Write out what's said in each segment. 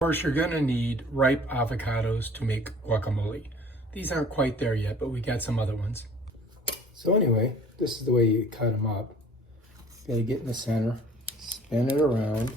Of course, you're gonna need ripe avocados to make guacamole. These aren't quite there yet, but we got some other ones. So anyway, this is the way you cut them up. You gotta get in the center, spin it around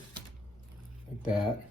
like that,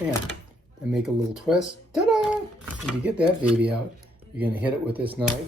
and make a little twist. Ta-da! When you get that baby out, you're gonna hit it with this knife,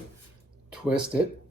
twist it,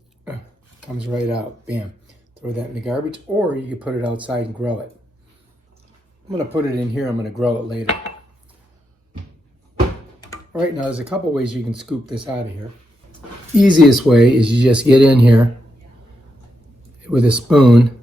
comes right out. Bam! Throw that in the garbage, or you can put it outside and grow it. I'm going to put it in here. I'm going to grow it later. All right, now there's a couple ways you can scoop this out of here. Easiest way is you just get in here with a spoon.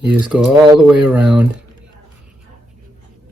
You just go all the way around,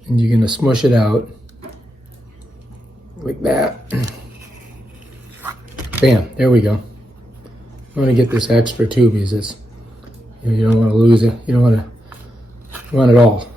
and you're going to smush it out like that. Bam, there we go. I'm going to get this extra too because it's, you don't want to lose it. You don't want to. You want it all.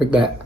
Like that.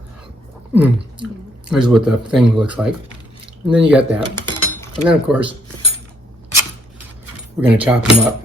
Here's what the thing looks like. And then you got that. And then, of course, we're going to chop them up.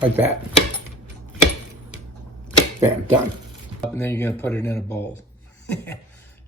Like that. Bam, done. And then you're going to put it in a bowl.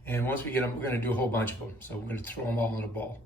And once we get them, we're going to do a whole bunch of them. So we're going to throw them all in a bowl.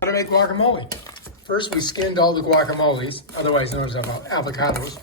How to make guacamole. First, we skinned all the guacamoles, otherwise known as avocados.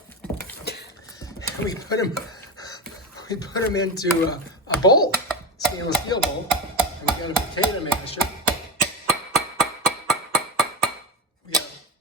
We put them into a bowl, stainless steel bowl. And we got a potato masher.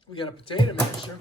We got a potato masher.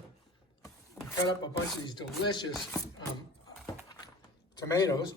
We cut up a bunch of these delicious tomatoes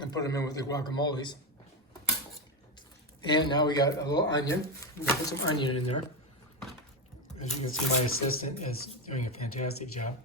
and put them in with the guacamoles. And now we got a little onion. We're gonna put some onion in there. As you can see, my assistant is doing a fantastic job.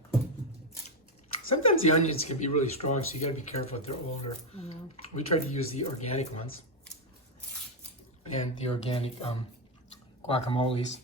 Sometimes the onions can be really strong, so you gotta be careful if they're older. We try to use the organic ones and the organic guacamoles,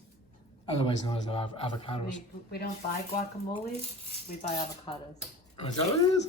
otherwise known as avocados. We don't buy guacamoles, we buy avocados. Oh, is that what it is?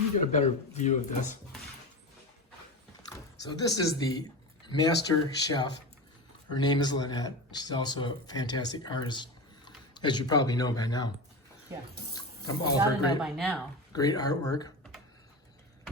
You get a better view of this. So this is the master chef. Her name is Lynette. She's also a fantastic artist, as you probably know by now. Yeah. From all of her great artwork.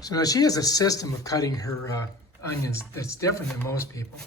So now she has a system of cutting her onions that's different than most people.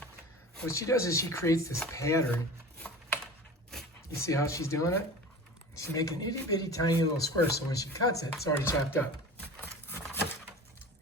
What she does is she creates this pattern. You see how she's doing it? She's making itty bitty tiny little squares, so when she cuts it, it's already chopped up.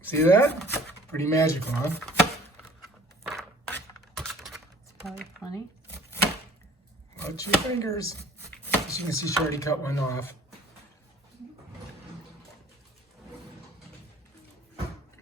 See that? Pretty magical, huh? Probably funny. Watch your fingers. As you can see, she already cut one off.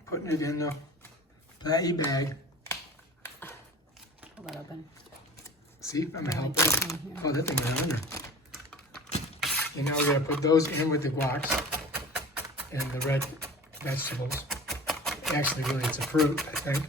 Putting it in the patty bag. Pull that open. See, I'm gonna help her. Pull that thing around her. And now we're gonna put those in with the guacs and the red vegetables. Actually, really, it's a fruit, I think.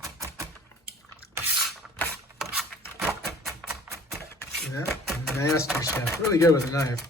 See that? Master chef. Really good with a knife.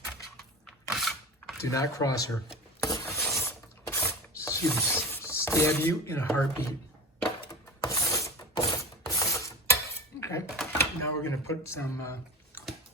Do not cross her. She will stab you in a heartbeat. Okay. Now we're going to put some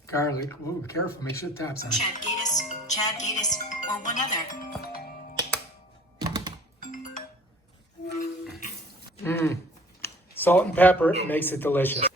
garlic. Ooh, be careful. Make sure the top's on. Chad Gatus, or one other. Salt and pepper makes it delicious.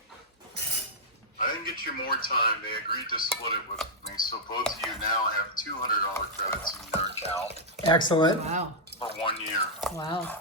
I didn't get you more time. They agreed to split it with me, so both of you now have $200 credits in your account. Excellent. Wow. For 1 year. Wow.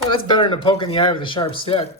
Well, that's better than a poke in the eye with a sharp stick.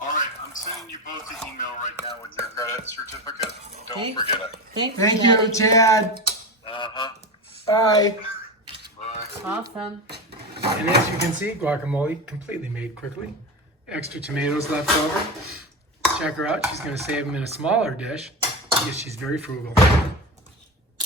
All right, I'm sending you both the email right now with your credit certificate. Don't forget it. Thank you, Chad. Uh-huh. Bye. Bye. Awesome. And as you can see, guacamole completely made quickly. Extra tomatoes left over. Check her out. She's going to save them in a smaller dish because she's very frugal.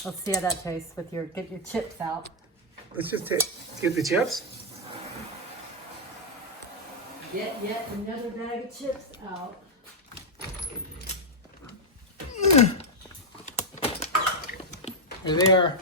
Let's see how that tastes with get your chips out. Let's just get the chips. Get yet another bag of chips out. Here they are.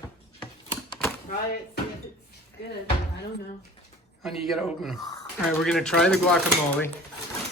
Try it, see if it's good. I don't know. Honey, you got to open them. All right, we're going to try the guacamole.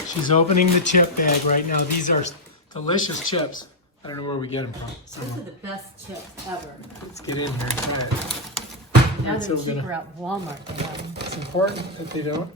She's opening the chip bag right now. These are delicious chips. I don't know where we get them from. Those are the best chips ever. Let's get in here and try it. Now Alright, so they're we're cheaper at Walmart. They have them. It's important that they don't.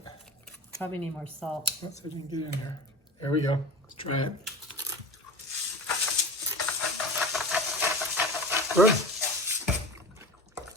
Probably need more salt. Let's see if we can get in there. There we go. Let's try it. Good.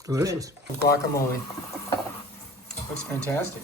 Delicious. Guacamole. Looks fantastic.